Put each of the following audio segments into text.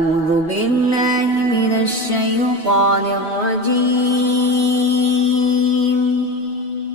أعوذ بالله من الشيطان الرجيم.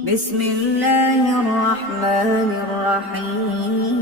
بسم الله الرحمن الرحيم.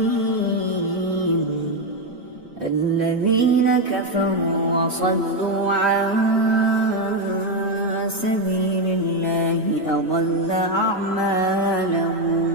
الذين كفروا وصدوا عن سبيل الله أضل أعمالهم.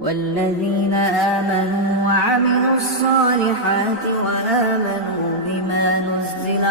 والذين آمنوا وعملوا الصالحات وآمنوا بما نزل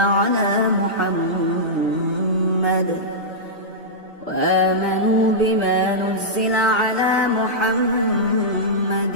على محمد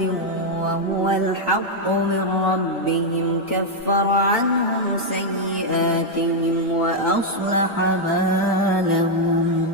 وهو الحق من ربهم كفر عنهم سيئاتهم وأصلح بالهم.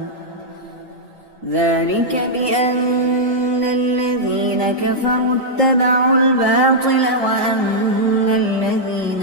ذلك بأن الذين كفروا اتبعوا الباطل وأن الذين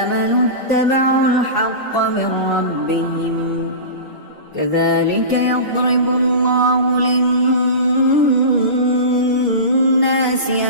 آمنوا اتبعوا الحق من ربهم. كذلك يضرب الله للناس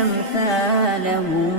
أمثالهم.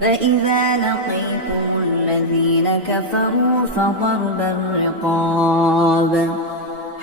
فإذا لقيتم الذين كفروا فضرب الرقاب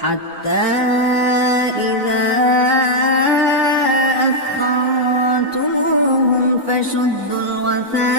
حتى إذا أثخنتموهم فشدوا الوثاق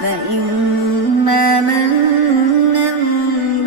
فإما منا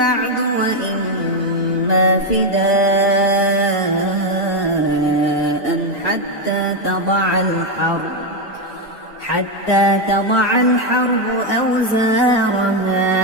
بعد وإما فداء حتى تضع الحرب أوزارها.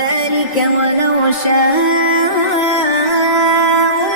ذلك ولو شاء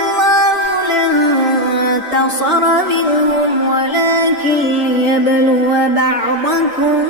الله لانتصر منهم ولكن ليبلو بعضكم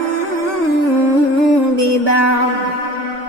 ببعض.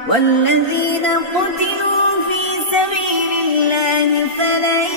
والذين قتلوا في سبيل الله فلن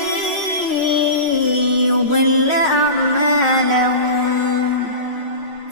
يضل أعمالهم.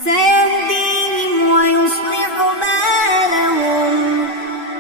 سيهديهم ويصلح بالهم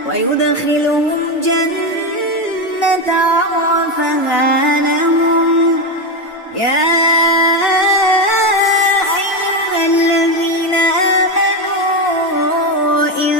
ويدخلهم جنة عرفها لهم. يا أيها الذين آمنوا إن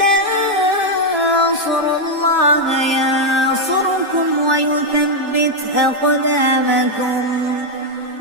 تنصروا الله ينصركم ويثبت أقدامكم.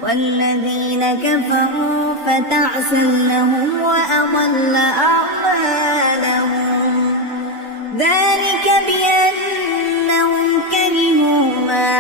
والذين كفروا فتعسا لهم وأضل أعمالهم. ذلك بأنهم كرهوا ما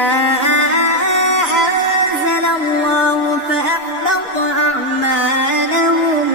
أنزل الله فأحبط أعمالهم.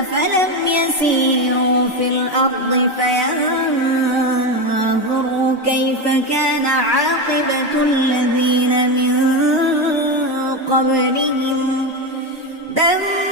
أفلم يسيروا في الأرض فينظروا كيف كان عاقبة الذين من قبلهم. دمر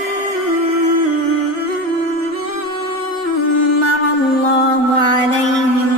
الله عليهم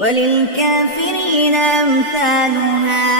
وللكافرين أمثالها.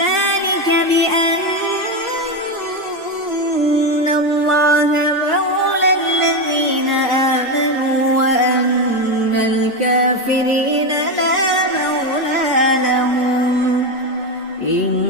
ذلك بأن الله مولى الذين آمنوا وأن الكافرين لا مولى لهم. إن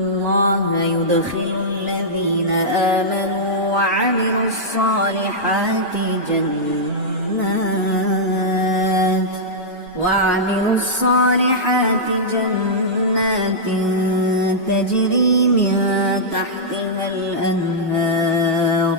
الله يدخل الذين آمنوا وعملوا الصالحات جنات تجري من تحتها الأنهار.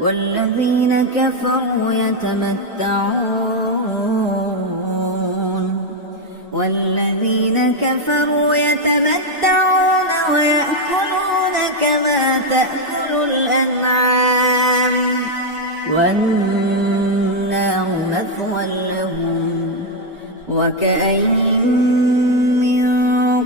والذين كفروا يتمتعون ويأكلون كما تأكل الأنعام والنار مثوى لهم. وكأين من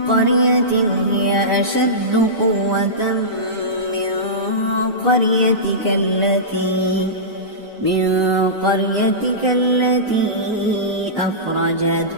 قرية هي أشد قوة من قريتك التي أخرجت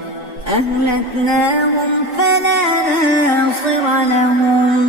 أهلكناهم فلا ناصر لهم.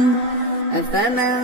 أفمن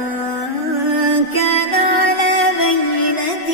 كان على بينة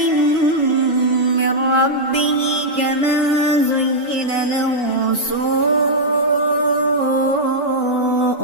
من ربه كمن زين له سوء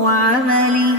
عمله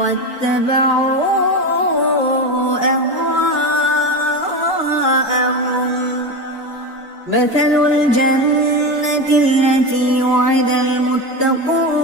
واتبعوا أهواءهم. مثل الجنة التي وعد المتقون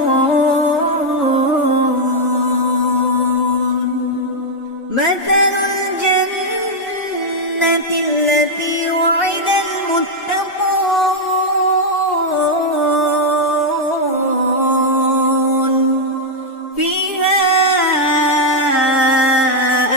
فيها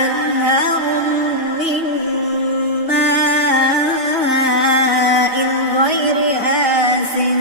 أنهار من ماء غير آسن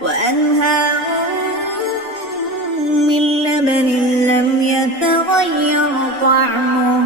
وأنهار من لبن لم يتغير طعمه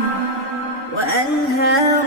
وأنهار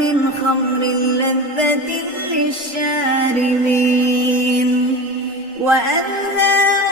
من خمر لذة للشاربين وأنهار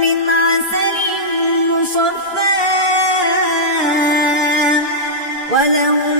من عسل مصفى ولهم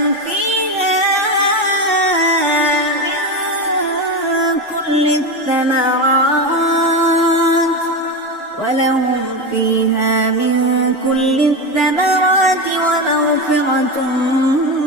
فيها من كل الثمرات ومغفرة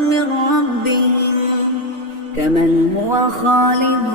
من ربهم كمن هو خالد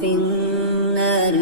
في النار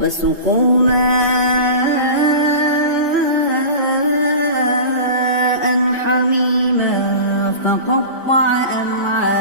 وسقوا ماء حميما فقطع أمعاءهم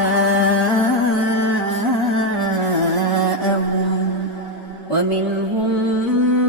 ومنهم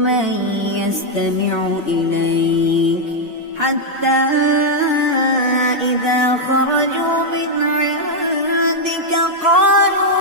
من يستمع إليك حتى إذا خرجوا من عندك قالوا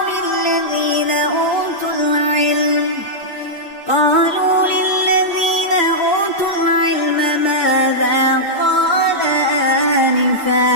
للذين أوتوا العلم ماذا قال آنفا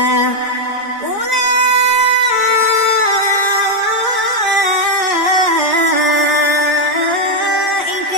أولئك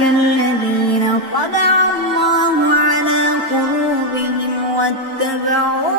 الذين طبع الله على قلوبهم واتبعوا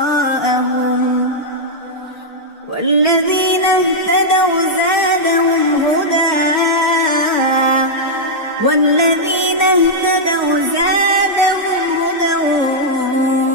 أهواءهم والذين اهتدوا زادهم هدى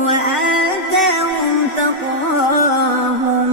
وآتاهم تقواهم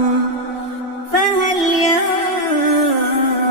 فهل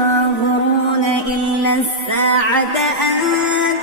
ينظرون إلا الساعة أن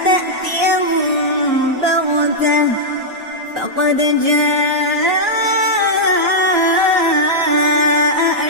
تأتيهم بغتة فقد جاء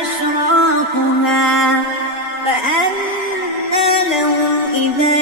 أشراطها فأنى لهم إذا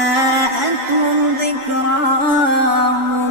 جاءتهم ذكراهم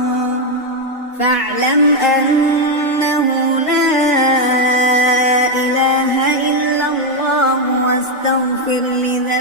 فاعلم أنه لا إله إلا الله واستغفر لذنبك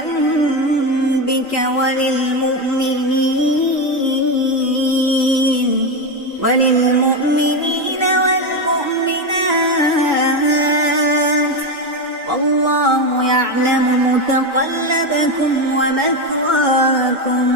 وللمؤمنين والمؤمنات والله يعلم متقلبكم ومثواكم.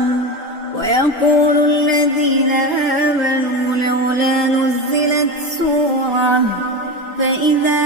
ويقول الذين آمنوا لولا نزلت سورة فإذا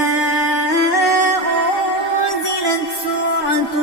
أنزلت سورة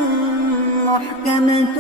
محكمة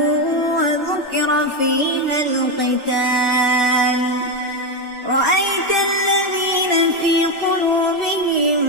وذكر فيها القتال رأيت الذين في قلوبهم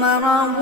مرض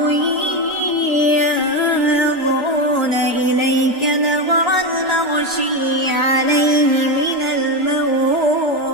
ينظرون إليك نظر المغشي عليه من الموت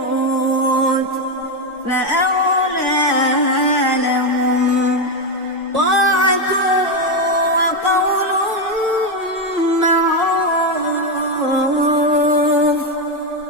فأولى لهم طاعة وقول معروف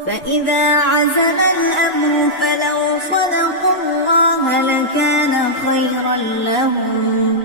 فإذا عزم الأمر ولو صدقوا الله لكان خيرا لهم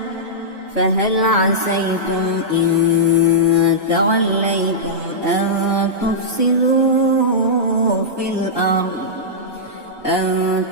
فهل عسيتم إن توليتم أن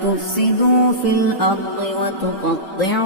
تفسدوا في الأرض وتقطعوا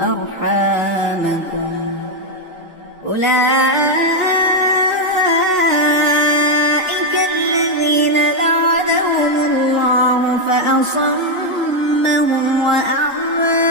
أرحامكم أولئك الذين لعنهم الله فأصمهم وأعمى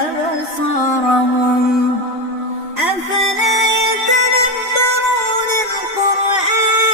أبصارهم أفلا يتدبرون القرآن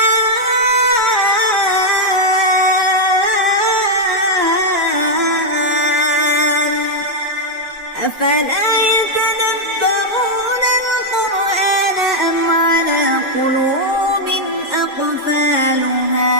أم على قلوب أقفالها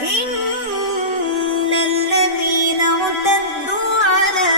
إن الذين ارتدوا على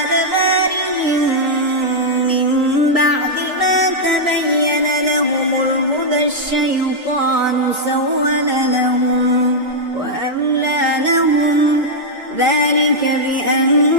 أدبارهم من بعد ما تبين لهم الهدى الشيطان سول لهم وأملى لهم ذلك بأنهم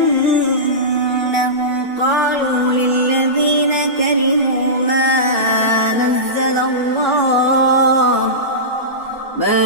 قالوا للذين كرهوا ما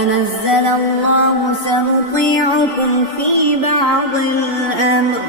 نزل الله سنطيعكم في بعض الأمر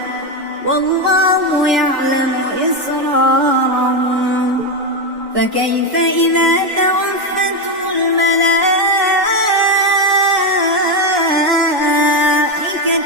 والله يعلم إسرارهم فكيف إذا توفتهم الملائكة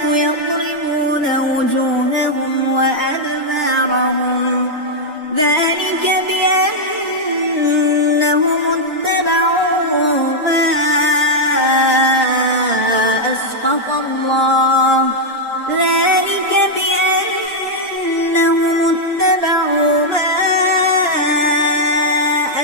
يضربون وجوههم وأدبارهم ذلك بأنهم اتبعوا ما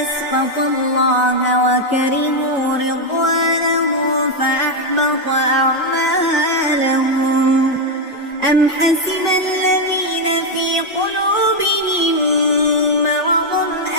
أسخط الله وكرهوا رضوانه فأحبط أعمالهم أم حسب الذين في قلوبهم مرض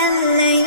أن لن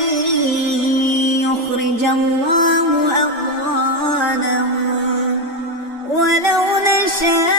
يخرج الله أضغانهم ولو نشاء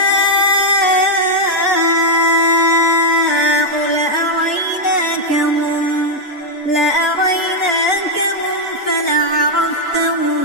لأريناكهم فلعرفتهم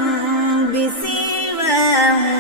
بسيماهم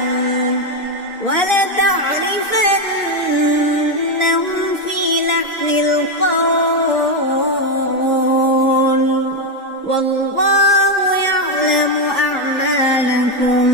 ولتعرفنهم في لحن القول والله يعلم أعمالكم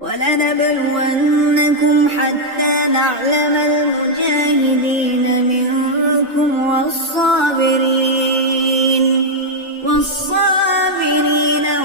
ولنبلونكم حتى نعلم المجاهدين منكم والصابرين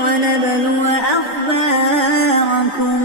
ونبلو أخباركم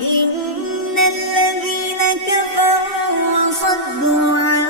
إن الذين كفروا وصدوا عن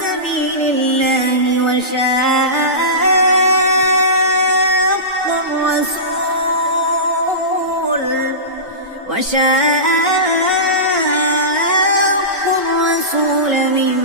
سبيل الله وشاقوا الرسول من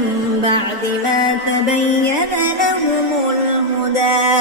بعد ما تبين لهم الهدى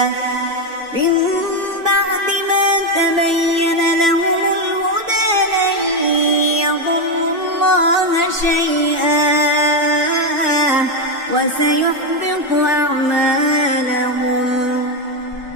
لن يضروا الله شيئا وسيحبط أعمالهم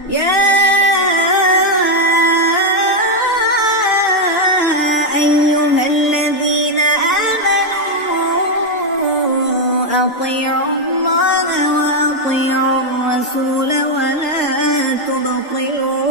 يا أيها الذين آمنوا أطيعوا الله وأطيعوا الرسول ولا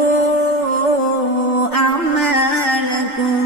تبطلوا أعمالكم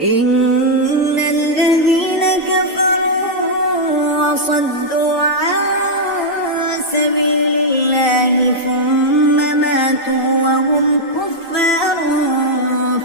إن الذين كفروا وصدوا عن سبيل الله ثم ماتوا وهم كفار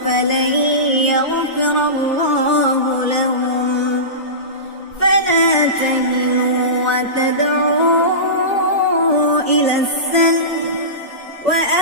فلن يغفر الله لهم فلا تهنوا وتدعوا إلى السلم وأنتم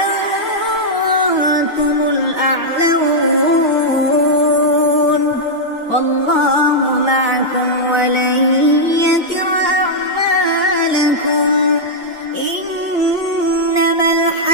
الأعلون والله معكم ولن يتر أعمالكم إنما الحياة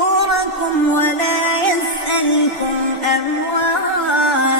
أجوركم ولا يسألكم أموالكم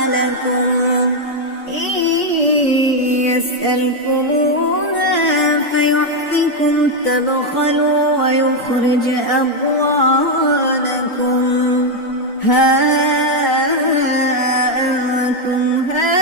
إن يسألكموها فيحفكم تبخلوا ويخرج أضغانكم ها أنتم هؤلاء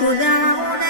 تدعون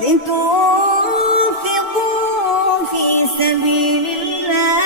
لتنفقوا في سبيل الله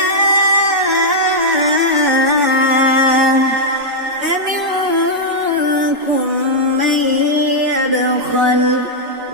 فمنكم من يبخل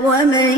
ومن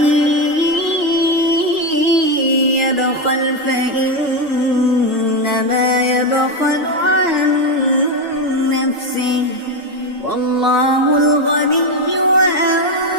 يبخل فإنما يبخل عن نفسه والله الغني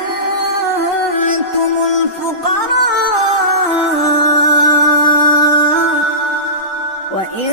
وأنتم الفقراء وإن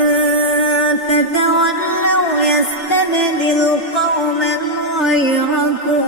تتولوا يستبدل قوما غيركم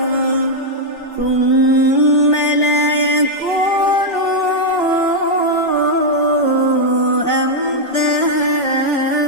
ثم لا يكونوا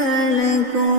أمثالكم.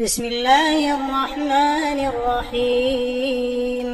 بسم الله الرحمن الرحيم.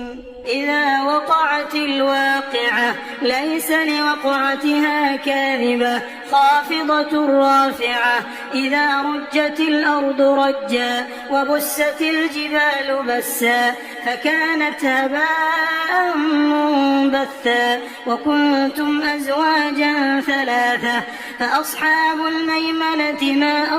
إذا وقعت الواقعة ليس لوقعتها كاذبة خافضة رافعة إذا رجت الأرض رجا وبست الجبال بسا فكانت هباء منبثا وكنتم أزواجا ثلاثة فأصحاب الميمنة ما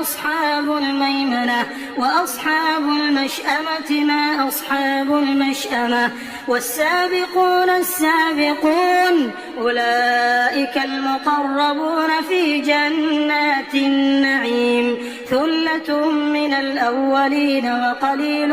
أصحاب الميمنة وأصحاب المشأمة ما أصحاب المشأمة والسابقون السابقون أولئك المقربون في جنات النعيم ثلة من الأولين وقليل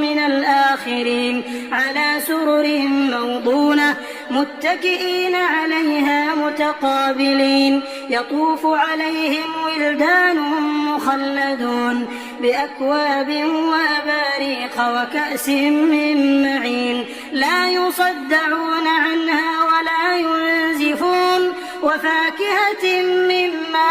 من الآخرين على سرر موضونة متكئين عليها متقابلين يطوف عليهم ولدان مخلدون بأكواب وأباريق وكأس من معين لا يصدعون عنها ولا ينزفون وفاكهة مما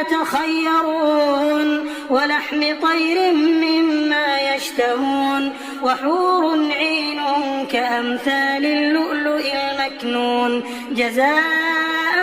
يتخيرون ولحم طير مما يشتهون وحور عين كأمثال اللؤلؤ المكنون جزاء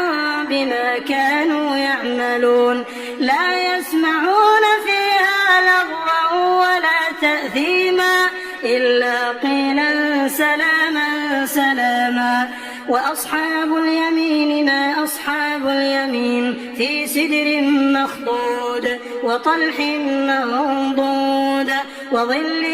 بما كانوا يعملون لا يسمعون فيها لغوا ولا تأثيما إلا قيلا سلاما سلاما وأصحاب اليمين ما أصحاب اليمين في سدر مخضود وطلح منضود وظل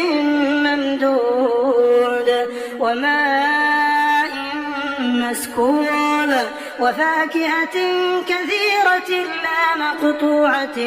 ممدود وماء مسكوب وفاكهة كثيرة لا مقطوعة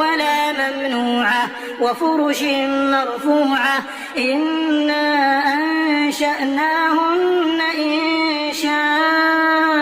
ولا ممنوعة وفرش مرفوعة إنا أنشأناهن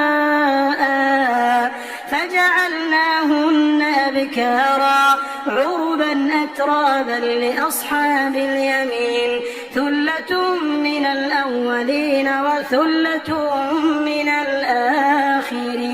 إنشاء فجعلناهن أبكارا عربا أترابا لأصحاب اليمين ثلة من الأولين وثلة من الآخرين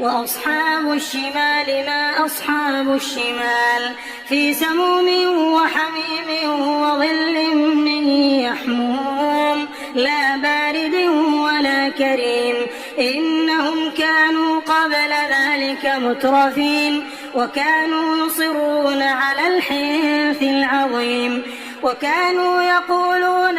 وأصحاب الشمال ما أصحاب الشمال في سموم وحميم وظل من يحموم لا بارد ولا كريم إنهم كانوا قبل ذلك مترفين وكانوا يصرون على الحنث العظيم وكانوا يقولون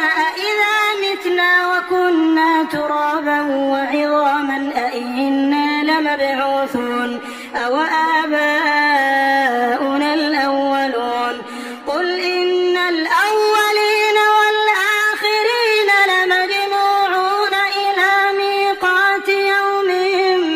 أئذا متنا وكنا ترابا وعظاما أئنا لمبعوثون أو آباؤنا الأولون قل إن الأولين والآخرين لمجموعون إلى ميقات يوم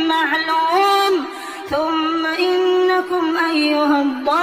معلوم ثم إنكم أيها الضالون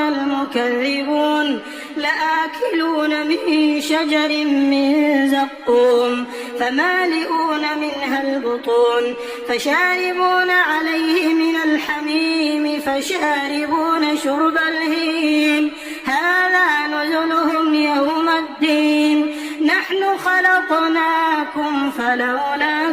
المكذبون لآكلون من شجر من زقوم فمالئون منها البطون فشاربون عليه من الحميم فشاربون شرب الهيم هذا نزلهم يوم الدين نحن نحن خلقناكم فلولا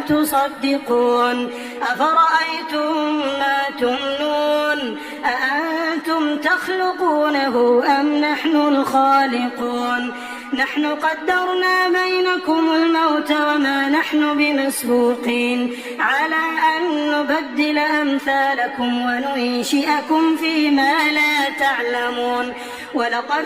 تصدقون أفرأيتم ما تمنون أأنتم تخلقونه أم نحن الخالقون نحن قدرنا بينكم الموت وما نحن بمسبوقين على أن نبدل أمثالكم وننشئكم فيما لا تعلمون ولقد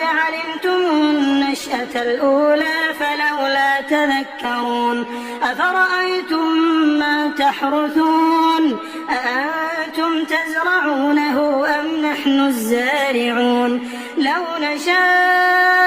علمتم النشأة الأولى فلولا تذكرون أفرأيتم ما تحرثون أأنتم تزرعونه أم نحن الزارعون لو نشاء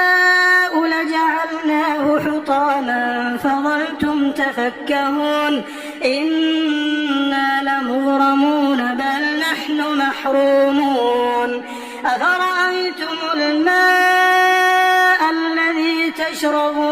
لجعلناه حطاما فظلتم تفكهون إنا لمغرمون بل نحن محرومون أفرأيتم الماء الذي تشربون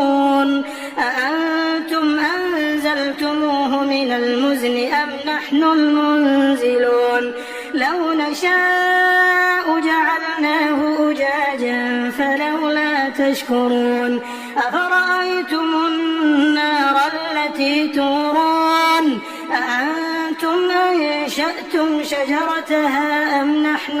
أأنتم أنزلتموه من المزن أم نحن المنزلون لو نشاء جعلناه أجاجا فلولا تشكرون أفرأيتم النار التي تورون أأنتم أنشأتم شجرتها أم نحن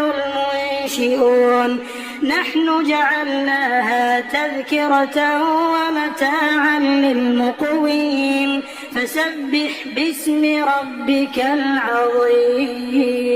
المنشئون نحن جعلناها تذكرة ومتاعا للمقوين فسبح باسم ربك العظيم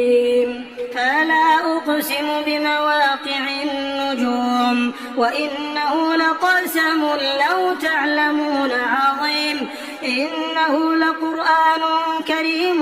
فلا أقسم بمواقع النجوم وإنه لقسم لو تعلمون عظيم إنه لقرآن كريم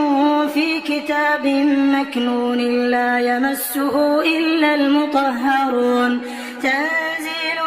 في كتاب مكنون لا يمسه إلا المطهرون تنزيل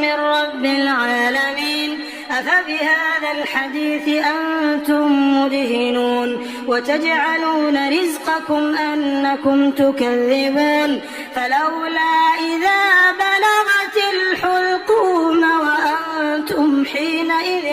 من رب العالمين أفبهذا الحديث أنتم مدهنون وتجعلون رزقكم أنكم تكذبون فلولا إذا بلغت الحلقوم وأنتم حينئذ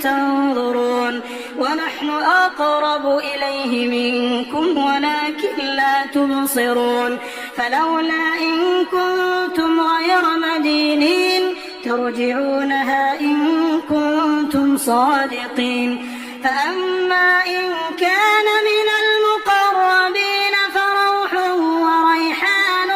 تنظرون ونحن أقرب إليه منكم ولكن لا تبصرون فلولا إن كنتم غير مدينين ترجعونها إن كنتم صادقين فأما إن كان من المقربين فروح وريحان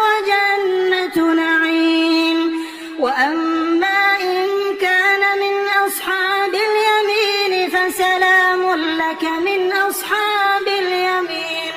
وجنة نعيم وأما إن كان من أصحاب اليمين فسلام لك من أصحاب اليمين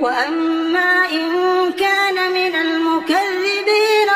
وأما إن كان من المكذبين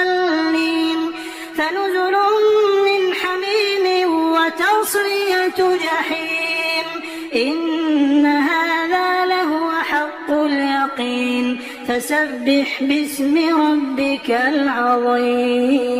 الضالين فنزل من حميم وتصلية جحيم إن هذا لهو حق اليقين فسبح باسم ربك العظيم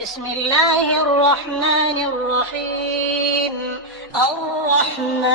بسم الله الرحمن الرحيم الرحمن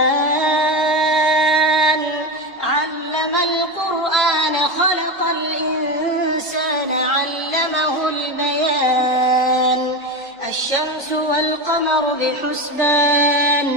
علم القرآن خلق الإنسان علمه البيان الشمس والقمر بحسبان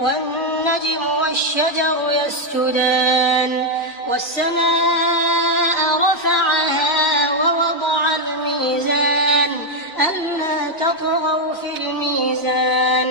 والنجم والشجر يسجدان والسماء رفعها ووضع الميزان ألا تطغوا في الميزان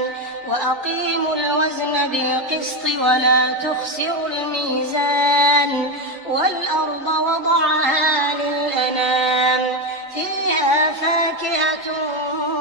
وأقيموا الوزن بالقسط ولا تخسروا الميزان والأرض وضعها للأنام فيها فاكهة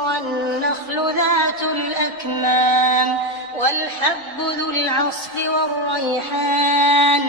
والنخل ذات الأكمام والحب ذو العصف والريحان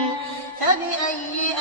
فبأي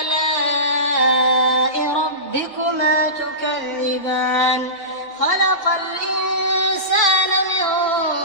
آلاء ربكما تكذبان خلق الإنسان من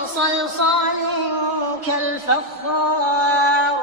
صلصال كالفخار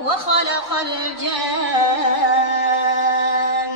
وخلق الجان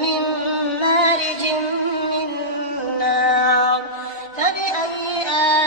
من مارج من نار فبأي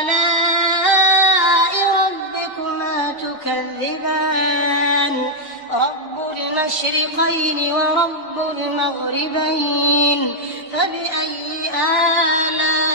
آلاء ربكما تكذبان رب المشرقين ورب المغربين فبأي آلاء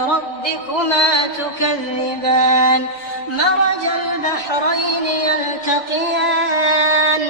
ربكما تكذبان مرج البحرين يلتقيان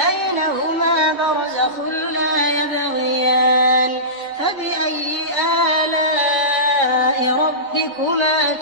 بينهما برزخ لا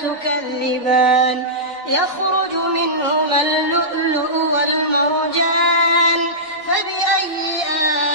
تكذبان يخرج منهما اللؤلؤ والمرجان فبأي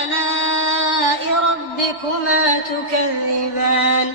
آلاء ربكما تكذبان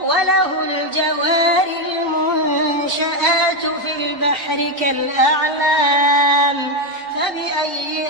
وله الجوار المنشآت في البحر كالأعلام فبأي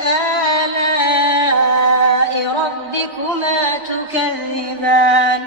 آلاء ربكما تكذبان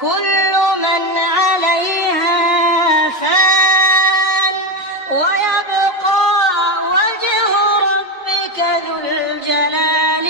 كل من عليها فان ويبقى وجه ربك ذو الجلال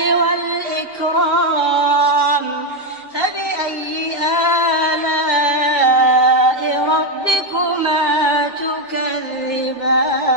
والإكرام فبأي آلاء ربكما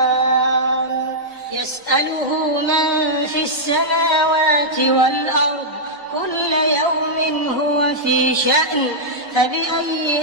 تكذبان يسأله من في السماوات والأرض كل يوم هو في شأن فبأي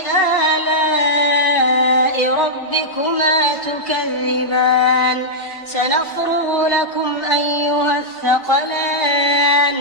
آلاء ربكما تكذبان سنفرغ لكم أيها الثقلان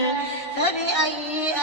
فبأي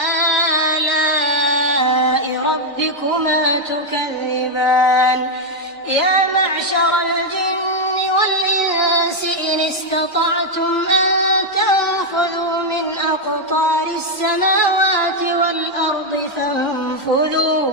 آلاء ربكما تكذبان يا معشر الجن والإنس إن استطعتم أن تنفذوا من أقطار السماوات والأرض فانفذوا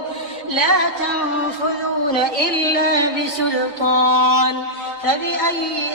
لا تنفذون إلا بسلطان فبأي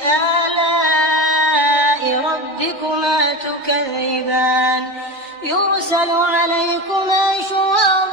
آلاء ربكما تكذبان يرسل عليكما شواظ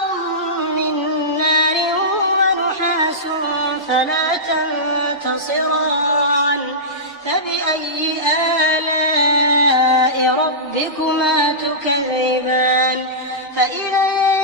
من نار ونحاس فلا تنتصران فبأي آلاء ربكما تكذبان فإذا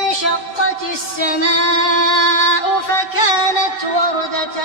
انشقت السماء فكانت وردة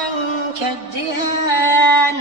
كالدهان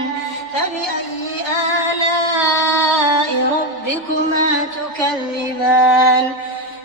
فبأي آلاء ربكما تكذبان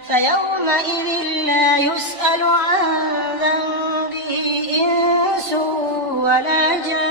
فيومئذ لا يسأل عن ذنبه إنس ولا جان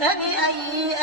فبأي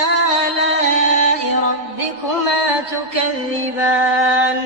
آلاء ربكما تكذبان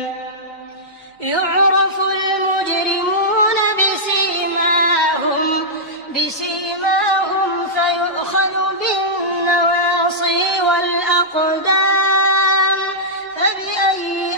يعرف المجرمون بسيماهم فيؤخذ بالنواصي والأقدام فبأي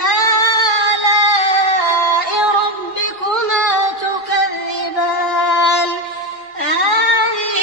آلاء ربكما تكذبان هذه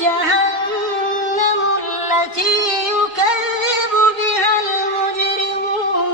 جهنم التي يكذب بها المجرمون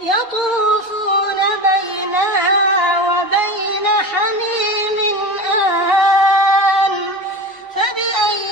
يطوفون بينها وبين حميم آن فبأي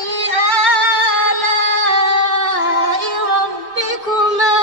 آلاء ربكما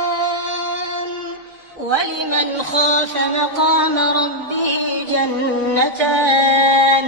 تكذبان ولمن خاف مقام ربه جنتان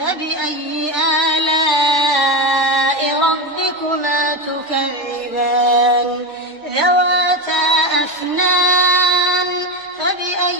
فبأي آلاء ربكما تكذبان ذواتا أفنان فبأي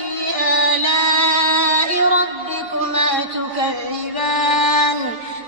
آلاء ربكما تكذبان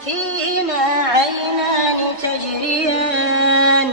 فيهما عينان تجريان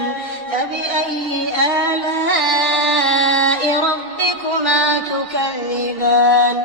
فبأي آلاء ربكما تكذبان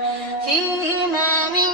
فيهما من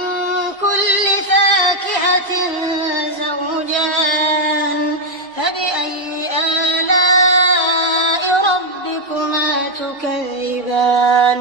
كل فاكهة زوجان فبأي آلاء ربكما تكذبان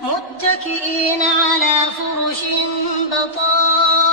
متكئين على فرش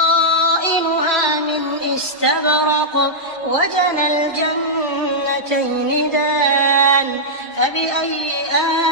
بطائنها من استبرق وجنى الجنتين دان فبأي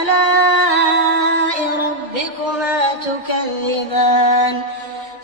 آلاء ربكما تكذبان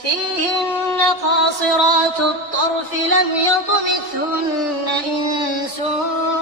فيهن قاصرات الطرف لم يطمثهن إنس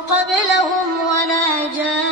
قبلهم ولا جان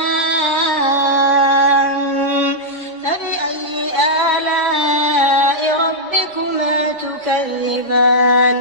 فبأي آلاء ربكما تكذبان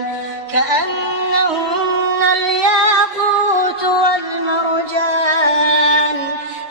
كأنهن الياقوت والمرجان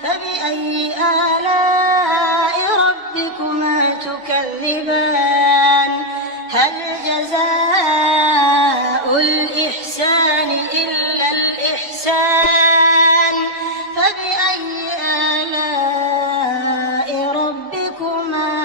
فبأي آلاء ربكما تكذبان هل جزاء الإحسان إلا الإحسان فبأي آلاء ربكما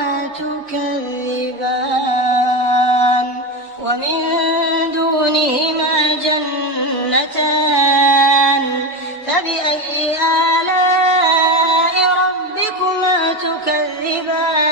فبأي آلاء ربكما تكذبان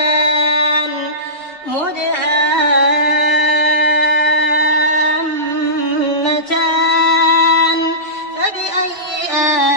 مدهامتان فبأي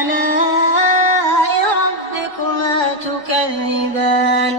آلاء ربكما تكذبان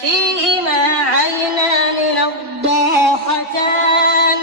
فيهما عينان نضاختان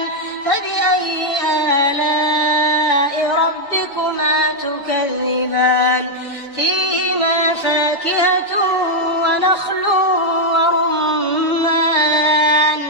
فبأي آلاء ربكما تكذبان فيهما فاكهة ونخل ورمان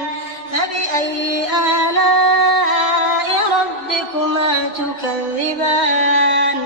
فبأي آلاء ربكما تكذبان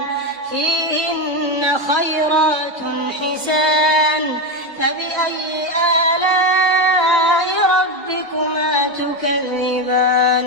فيهن خيرات حسان فبأي آلاء ربكما تكذبان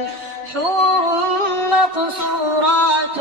حور مقصورات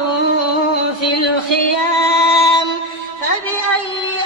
في الخيام فبأي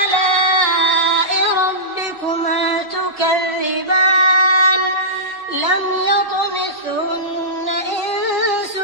آلاء ربكما تكذبان لم يطمثهن إنس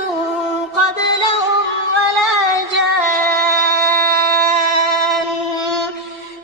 قبلهم ولا جان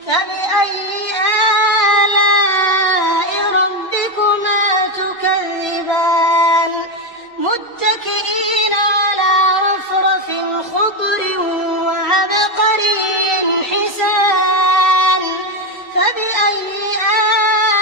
فبأي آلاء ربكما تكذبان متكئين على رفرف خضر وعبقري حسان فبأي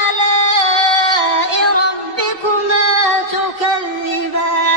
آلاء ربكما تكذبان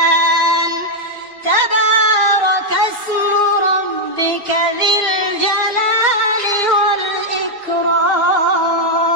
تبارك اسم ربك ذي الجلال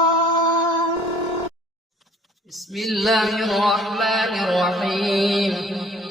والإكرام. بسم الله الرحمن الرحيم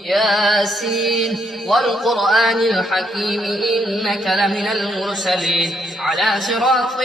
ياسين والقرآن الحكيم إنك لمن المرسلين على صراط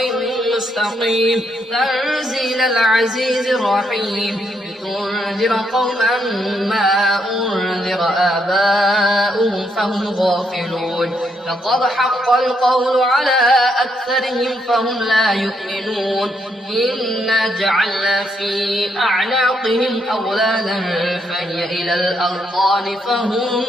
مستقيم تنزيل العزيز الرحيم لتنذر قوما ما أنذر آباؤهم فهم غافلون لقد حق القول على أكثرهم فهم لا يؤمنون إنا جعلنا في أعناقهم أغلالا فهي إلى الأذقان فهم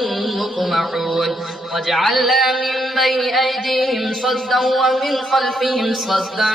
مقمحون وجعلنا من بين أيديهم صدا ومن خلفهم صدا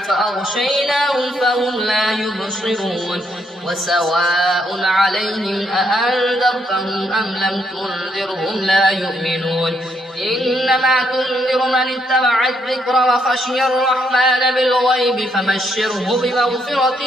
فأغشيناهم فهم لا يبصرون وسواء عليهم أأنذرتهم أم لم تنذرهم لا يؤمنون إنما تنذر من اتبع الذكر وخشي الرحمن بالغيب فبشره بمغفرة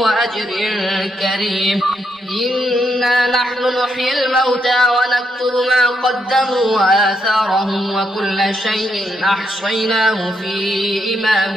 وأجر كريم إنا نحن نحيي الموتى ونكتب ما قدموا وآثارهم وكل شيء أحصيناه في إمام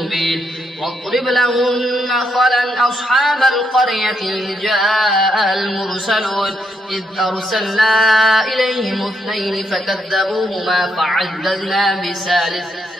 مبين واضرب لهم مثلا أصحاب القرية إذ جاء المرسلون إذ أرسلنا إليهم اثنين فكذبوهما فعززنا بثالث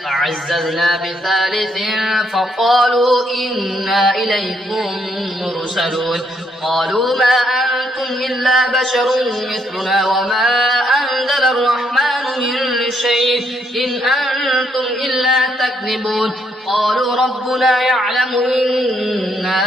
فقالوا إنا إليكم مرسلون قالوا ما أنتم إلا بشر مثلنا وما أنزل الرحمن من شيء إن أنتم إلا تكذبون قالوا ربنا يعلم إنا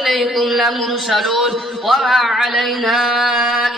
إليكم لمرسلون وما علينا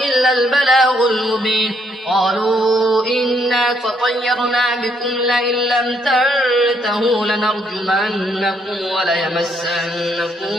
إلا البلاغ المبين قالوا إنا تطيرنا بكم لئن لم تنتهوا لنرجمنكم وليمسنكم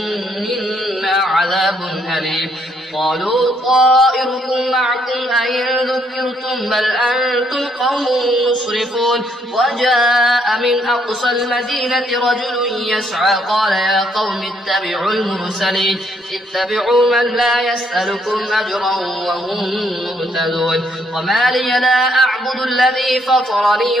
منا عذاب أليم قالوا طائركم معكم أئن ذكرتم بل أنتم قوم مسرفون وجاء من أقصى المدينة رجل يسعى قال يا قوم اتبعوا المرسلين اتبعوا من لا يسألكم أجرا وهم مهتدون وما لي لا أعبد الذي فطرني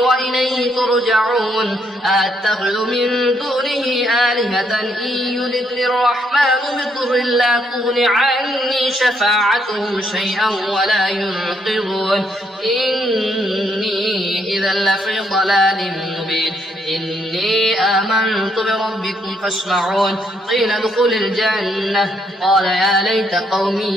وإليه ترجعون أتخذ من دونه آلهة إن يردني الرحمن بضر لا تغن عني شفاعتهم شيئا ولا ينقذون إني إذا لفي ضلال مبين إني آمنت بربكم فاسمعون قيل ادخل الجنة قال يا ليت قومي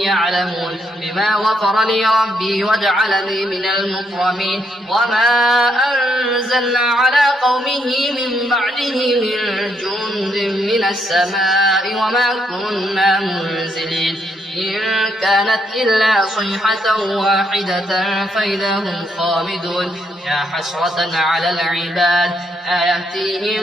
يعلمون بما غفر لي ربي وجعلني من المكرمين وما أنزلنا على قومه من بعده من جند من السماء وما كنا منزلين إن كانت إلا صيحة واحدة فإذا هم خامدون يا حسرة على العباد ما يأتيهم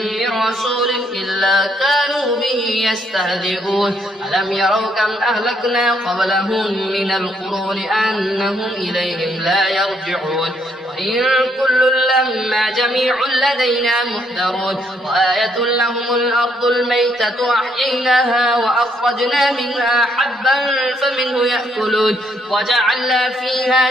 من رسول إلا كانوا به يستهزئون ألم يروا كم أهلكنا قبلهم من القرون أنهم إليهم لا يرجعون وإن كل لما جميع لدينا محضرون وآية لهم الأرض الميتة أحييناها وأخرجنا منها حبا فمنه يأكلون وجعلنا فيها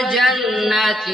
جنات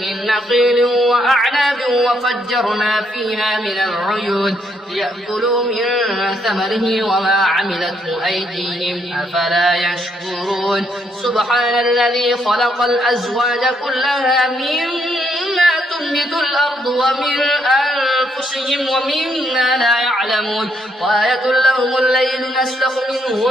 من نخيل وأعناب وفجرنا فيها من العيون ليأكلوا من ثمره وما عملته أيديهم أفلا يشكرون سبحان الذي خلق الأزواج كلها مما تنبت الأرض ومن أنفسهم ومما لا يعلمون وآية لهم الليل نسلخ منه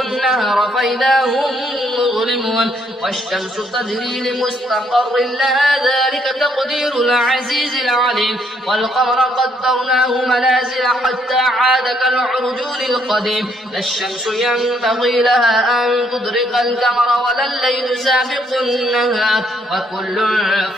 النهر فإذا هم مظلمون والشمس تجري لمستقر لها ذلك تقدير العزيز العليم والقمر قدرناه منازل حتى عاد كالعرجون القديم لا الشمس ينبغي لها أن تدرك القمر ولا الليل سابق النهار وكل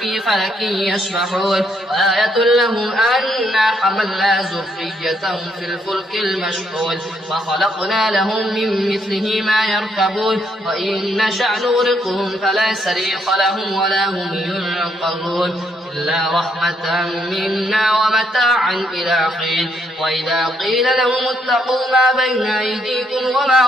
في فلك يسبحون وآية لهم أنا حملنا ذريتهم في الفلك المشحون وخلقنا لهم من مثله ما يركبون وإن نشأ نغرقهم فلا صريخ لهم ولا هم ينقذون إلا رحمة منا ومتاعا إلى حين وإذا قيل لهم اتقوا ما بين أيديكم وما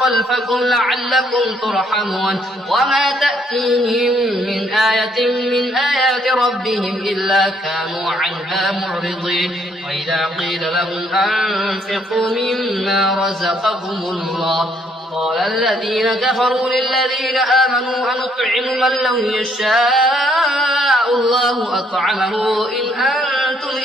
خلفكم لعلكم ترحمون وما تأتيهم من آية من آيات ربهم إلا كانوا عنها معرضين وإذا قيل لهم أنفقوا مما رزقكم الله قال الذين كفروا للذين آمنوا أنطعم من لو يشاء الله أطعمه إن أنتم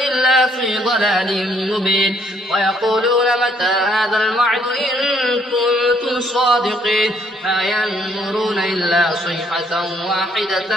إلا في ضلال مبين ويقولون متى هذا الوعد إن كنتم صادقين ما ينظرون إلا صيحة واحدة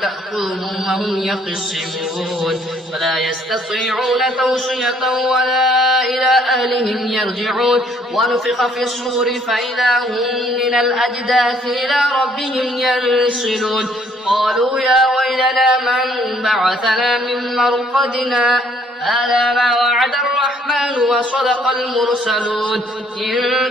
تأخذهم وهم يخصمون فلا يستطيعون توصية ولا إلى أهلهم يرجعون ونفخ في الصور فإذا هم من الأجداث إلى ربهم ينسلون قالوا يا ويلنا من بعثنا من مرقدنا هذا ما وعد الرحمن وصدق المرسلون إن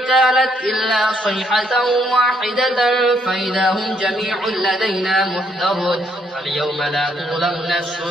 كانت إلا صيحة واحدة فإذا هم جميع لدينا محضرون اليوم لا تظلم نفس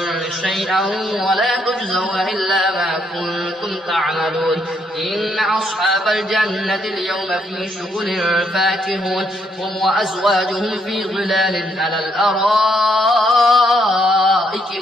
شيئا ولا تجزون إلا ما كنتم تعملون إن أصحاب الجنة اليوم في شغل فاكهون هم وأزواجهم في ظلال على الأرائك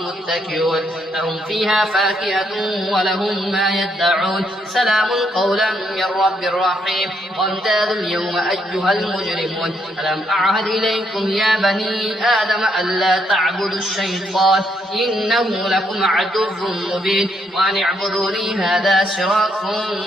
متكئون لهم فيها فاكهة ولهم ما يدعون سلام قولا من رب رحيم وامتازوا اليوم أيها المجرمون ألم أعهد إليكم يا بني آدم ألا تعبدوا الشيطان إنه لكم عدو مبين وأن اعبدوني هذا صراط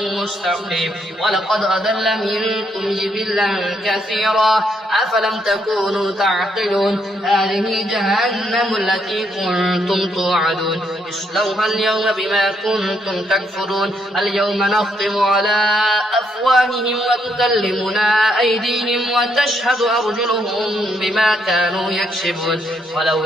مستقيم ولقد أضل منكم جبلا كثيرا أفلم تكونوا تعقلون هذه جهنم التي كنتم توعدون اصلوها اليوم بما كنتم تكفرون اليوم نختم على أفواههم وتكلمنا أيديهم وتشهد أرجلهم بما كانوا يكسبون ولو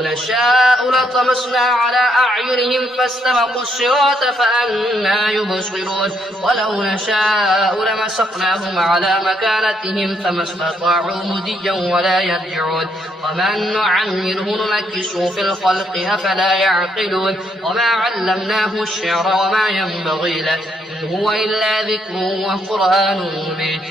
نشاء لطمسنا على أعينهم فاستبقوا الصراط فأنى يبصرون ولو نشاء لمسخناهم على مكانتهم فما استطاعوا مضيا ولا يرجعون ومن نعمره ننكسه في الخلق أفلا يعقلون وما علمناه الشعر وما ينبغي له إن هو إلا ذكر وقرآن مبين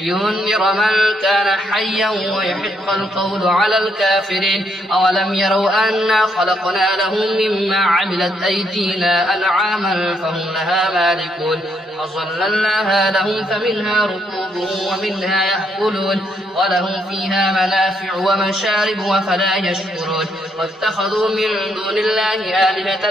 لينذر من كان حيا ويحق القول على الكافرين أولم يروا أنا خلقنا لهم مما عملت أيدينا أنعاما فهم لها مالكون وظللناها لهم فمنها ركوبهم ومنها يأكلون ولهم فيها منافع ومشارب وفلا يشكرون واتخذوا من دون الله آلهة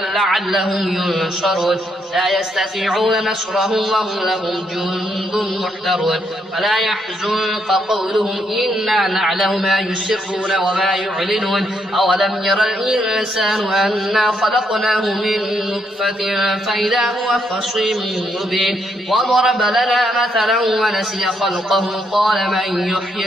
لعلهم ينصرون لا يستطيعون نصرهم وهم لهم جند محضرون فلا يحزنك قولهم إنا نعلم ما يسرون وما يعلنون أولم ير الإنسان أنا خلقناه من نطفة فإذا هو خصيم مبين وضرب لنا مثلا ونسي خلقه قال من يحيي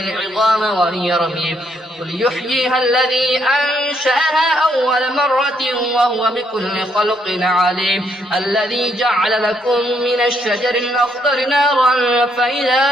العظام وهي رميم قل يحييها الذي أنشأها أول مرة وهو بكل خلق عليم الذي جعل لكم من الشجر الأخضر نارا فإذا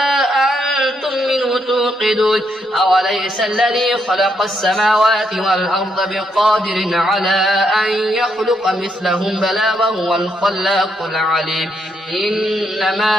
أنتم منه توقدون أوليس الذي خلق السماوات والأرض بقادر على أن يخلق مثلهم بلى وهو الخلاق العليم إنما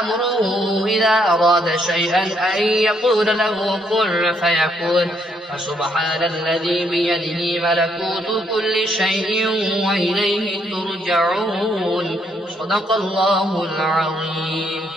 أمره إذا أراد شيئا أن يقول له كن فيكون فسبحان الذي بيده ملكوت كل شيء وإليه ترجعون صدق الله العظيم.